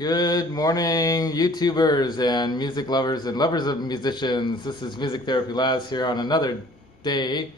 Good morning, YouTubers and music lovers and lovers of musicians. This is Music Therapy Labs here on another day,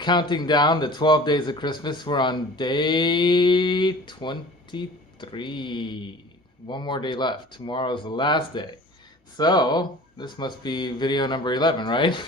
counting down the 12 days of Christmas. We're on day 23. One more day left. Tomorrow is the last day. So, this must be video number 11, right?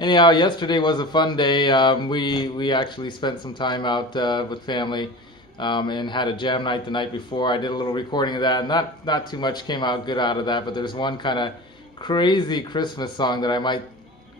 Anyhow, yesterday was a fun day. We actually spent some time out with family. And had a jam night the night before. I did a little recording of that, and not too much came out good out of that, but there's one kind of crazy Christmas song that I might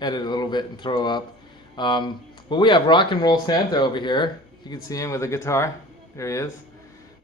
edit a little bit and throw up. But we have Rock and Roll Santa over here. You can see him with a guitar. There he is.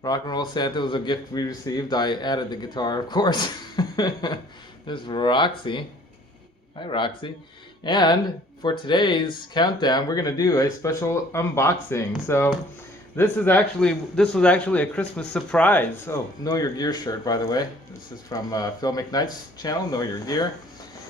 Rock and Roll Santa was a gift we received. I added the guitar, of course. There's Roxy. Hi, Roxy. And for today's countdown, we're going to do a special unboxing. So this was actually a Christmas surprise. Oh, Know Your Gear shirt, by the way. This is from Phil McKnight's channel, Know Your Gear.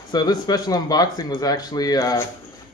So this special unboxing was actually a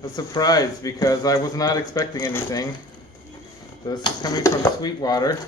surprise because I was not expecting anything. So this is coming from Sweetwater,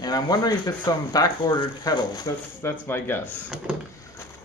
and I'm wondering if it's some back-ordered pedals. That's my guess.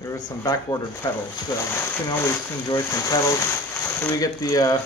There were some back-ordered pedals, so you can always enjoy some pedals. So we get the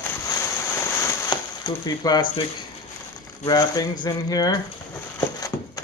poofy plastic wrappings in here.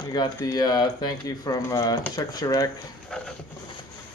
We got the thank you from Chuck Chirac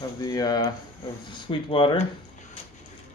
of Sweetwater,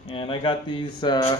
and I got these out.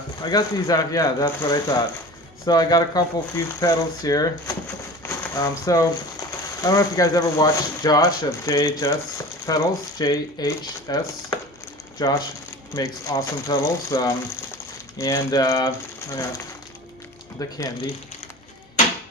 Yeah, that's what I thought. So I got a few pedals here. So I don't know if you guys ever watched Josh of JHS Pedals. JHS. Josh makes awesome pedals. And the candy.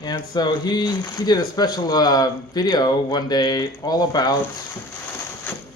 And so he did a special video one day all about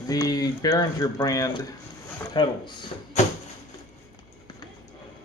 the Behringer brand pedals.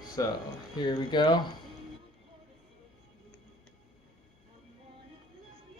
So here we go.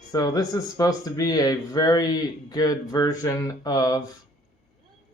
So this is supposed to be a very good version of,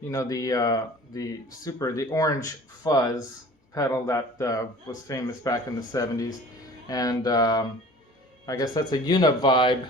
the orange fuzz pedal that was famous back in the 70s, and I guess that's a univibe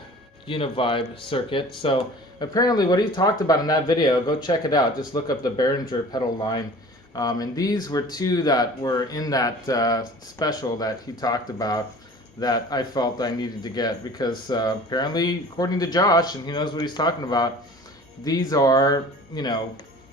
circuit. So apparently what he talked about in that video, go check it out, just look up the Behringer pedal line. And these were two that were in that special that he talked about that I felt I needed to get because apparently, according to Josh, and he knows what he's talking about, these are,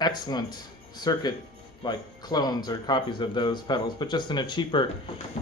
excellent circuit like clones or copies of those pedals, but just in a cheaper,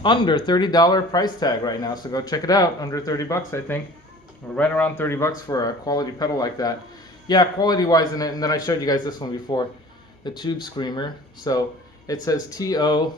under $30 price tag right now. So go check it out, under 30 bucks, I think, or right around 30 bucks for a quality pedal like that. Yeah, quality wise in it. And then I showed you guys this one before, the Tube Screamer. So it says TO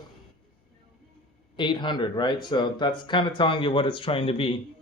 800, right? So that's kind of telling you what it's trying to be.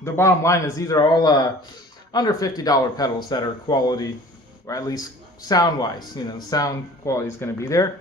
The bottom line is these are all under $50 pedals that are quality, or at least sound-wise. Sound quality is going to be there.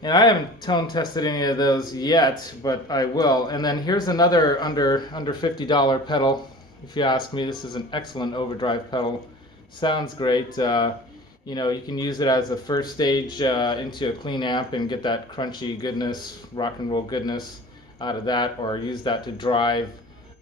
And I haven't tone tested any of those yet, but I will. And then here's another under $50 pedal. If you ask me, this is an excellent overdrive pedal. Sounds great. You can use it as a first stage into a clean amp and get that crunchy goodness, rock and roll goodness out of that, or use that to drive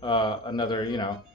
another,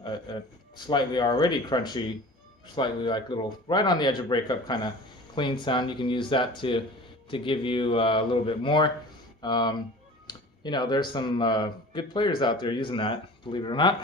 a slightly already crunchy, slightly like little right on the edge of breakup kind of clean sound. You can use that to give you a little bit more. There's some good players out there using that, believe it or not.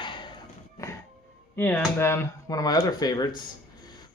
And then one of my other favorites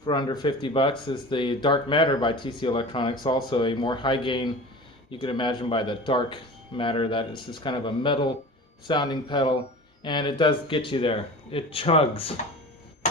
for under 50 bucks is the Dark Matter by TC Electronics, also a more high gain, you can imagine by the Dark Matter, that is just kind of a metal sounding pedal, and it does get you there. It chugs,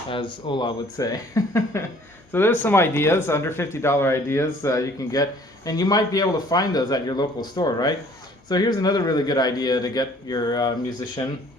as Ola would say. So there's some ideas, under $50 ideas you can get, and you might be able to find those at your local store, right? So here's another really good idea to get your musician,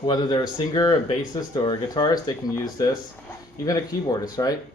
whether they're a singer, a bassist, or a guitarist, they can use this. Even a keyboardist, right?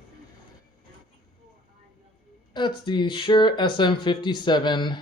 That's the Shure SM57.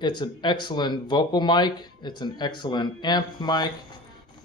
It's an excellent vocal mic. It's an excellent amp mic.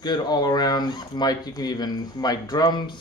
Good all-around mic. You can even mic drum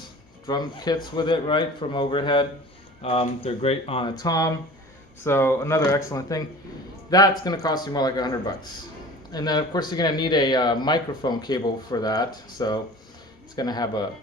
kits with it, right, from overhead. They're great on a tom. So another excellent thing. That's going to cost you more like $100 bucks. And then of course you're going to need a microphone cable for that. So it's going to have a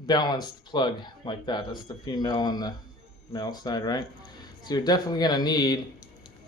balanced plug like that. That's the female and the male side, right? So you're definitely going to need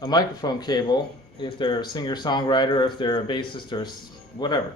a microphone cable if they're a singer-songwriter, if they're a bassist or whatever.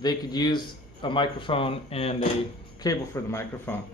They could use a microphone and a cable for the microphone.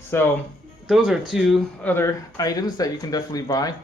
So those are two other items that you can definitely buy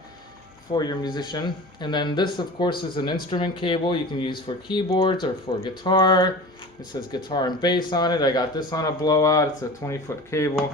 for your musician. And then this of course is an instrument cable you can use for keyboards or for guitar. It says guitar and bass on it. I got this on a blowout. It's a 20-foot cable.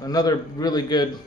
Another really good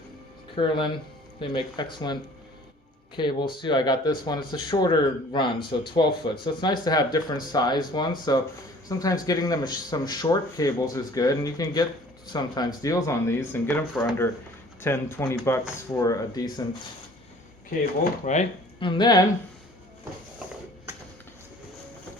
Curlin. They make excellent cables too. I got this one. It's a shorter run, so 12 foot. So it's nice to have different size ones. So sometimes getting them some short cables is good, and you can get sometimes deals on these and get them for under 10, 20 bucks for a decent cable, right? And then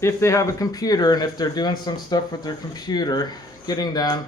if they have a computer and if they're doing some stuff with their computer, getting them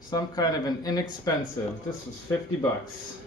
some kind of an inexpensive, this was 50 bucks,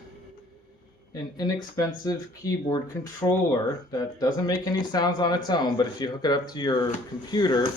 an inexpensive keyboard controller that doesn't make any sounds on its own, but if you hook it up to your computer,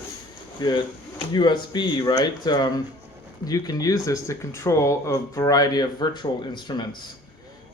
the USB, right, you can use this to control a variety of virtual instruments.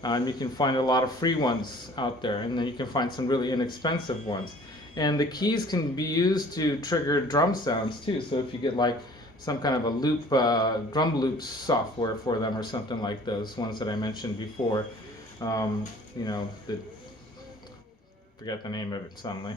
You can find a lot of free ones out there, and then you can find some really inexpensive ones. And the keys can be used to trigger drum sounds too. So if you get like some kind of a loop, drum loop software for them or something like those ones that I mentioned before, you know, forget the name of it suddenly.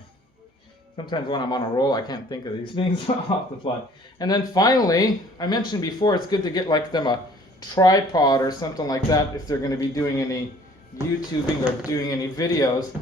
Sometimes when I'm on a roll, I can't think of these things off the fly. And then finally, I mentioned before, it's good to get like them a tripod or something like that if they're going to be doing any YouTubing or doing any videos.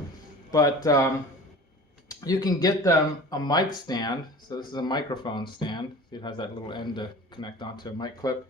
But you can get them a mic stand. So this is a microphone stand. It has that little end to connect onto a mic clip.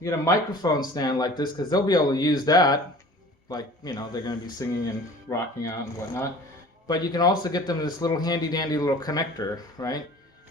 You get a microphone stand like this because they'll be able to use that. Like, you know, they're going to be singing and rocking out and whatnot. But you can also get them this little handy dandy little connector, right?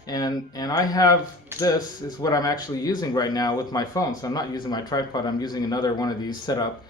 And I have this is what I'm actually using right now with my phone. So I'm not using my tripod. I'm using another one of these set up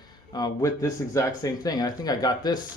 with this exact same thing. And I think I got this,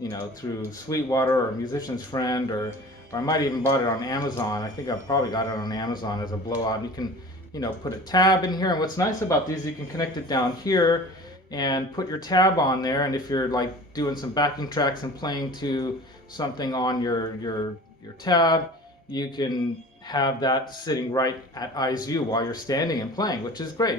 you know, through Sweetwater or Musician's Friend, or I might even bought it on Amazon. I think I probably got it on Amazon as a blowout. You can, you know, put a tab in here. And what's nice about these, you can connect it down here and put your tab on there. And if you're like doing some backing tracks and playing to something on your tab, you can have that sitting right at eyes view while you're standing and playing, which is great.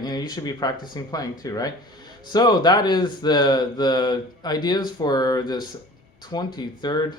You know, you should be practicing playing too, right? So that is the ideas for this 23rd.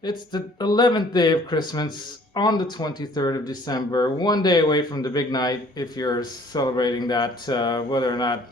It's the 11th day of Christmas on the 23rd of December, one day away from the big night if you're celebrating that, whether or not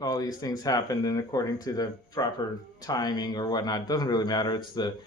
all these things happened and according to the proper timing or whatnot. It doesn't really matter. It's the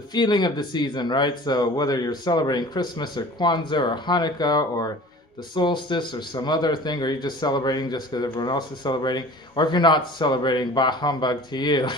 feeling of the season, right? So whether you're celebrating Christmas or Kwanzaa or Hanukkah or the solstice or some other thing, or you're just celebrating just because everyone else is celebrating, or if you're not celebrating, bah humbug to you.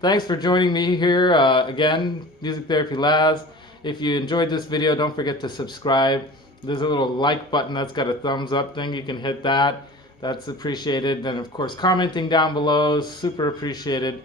Thanks for joining me here again, Music Therapy Laz. If you enjoyed this video, don't forget to subscribe. There's a little like button that's got a thumbs up thing. You can hit that. That's appreciated. And of course, commenting down below is super appreciated.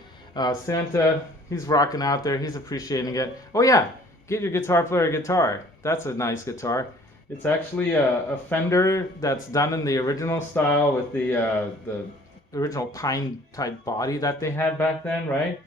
Santa, he's rocking out there. He's appreciating it. Oh yeah, get your guitar player a guitar. That's a nice guitar. It's actually a Fender that's done in the original style with the original pine type body that they had back then, right?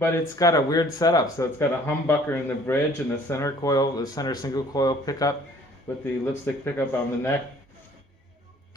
But it's got a weird setup. So it's got a humbucker in the bridge and the center coil, the center single coil pickup with the lipstick pickup on the neck.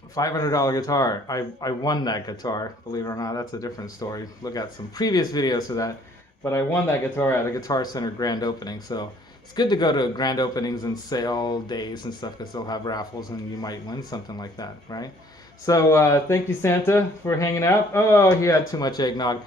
$500 guitar. I won that guitar, believe it or not. That's a different story. Look at some previous videos for that. But I won that guitar at a Guitar Center grand opening. So it's good to go to grand openings and sale days and stuff because they'll have raffles and you might win something like that, right? So thank you, Santa, for hanging out. Oh, he had too much eggnog.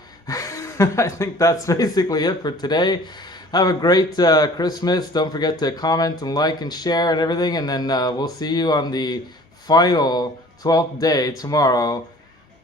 I think that's basically it for today. Have a great Christmas. Don't forget to comment and like and share and everything. And then we'll see you on the final 12th day tomorrow.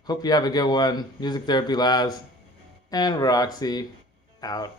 Hope you have a good one. Music Therapy Laz and Roxy out.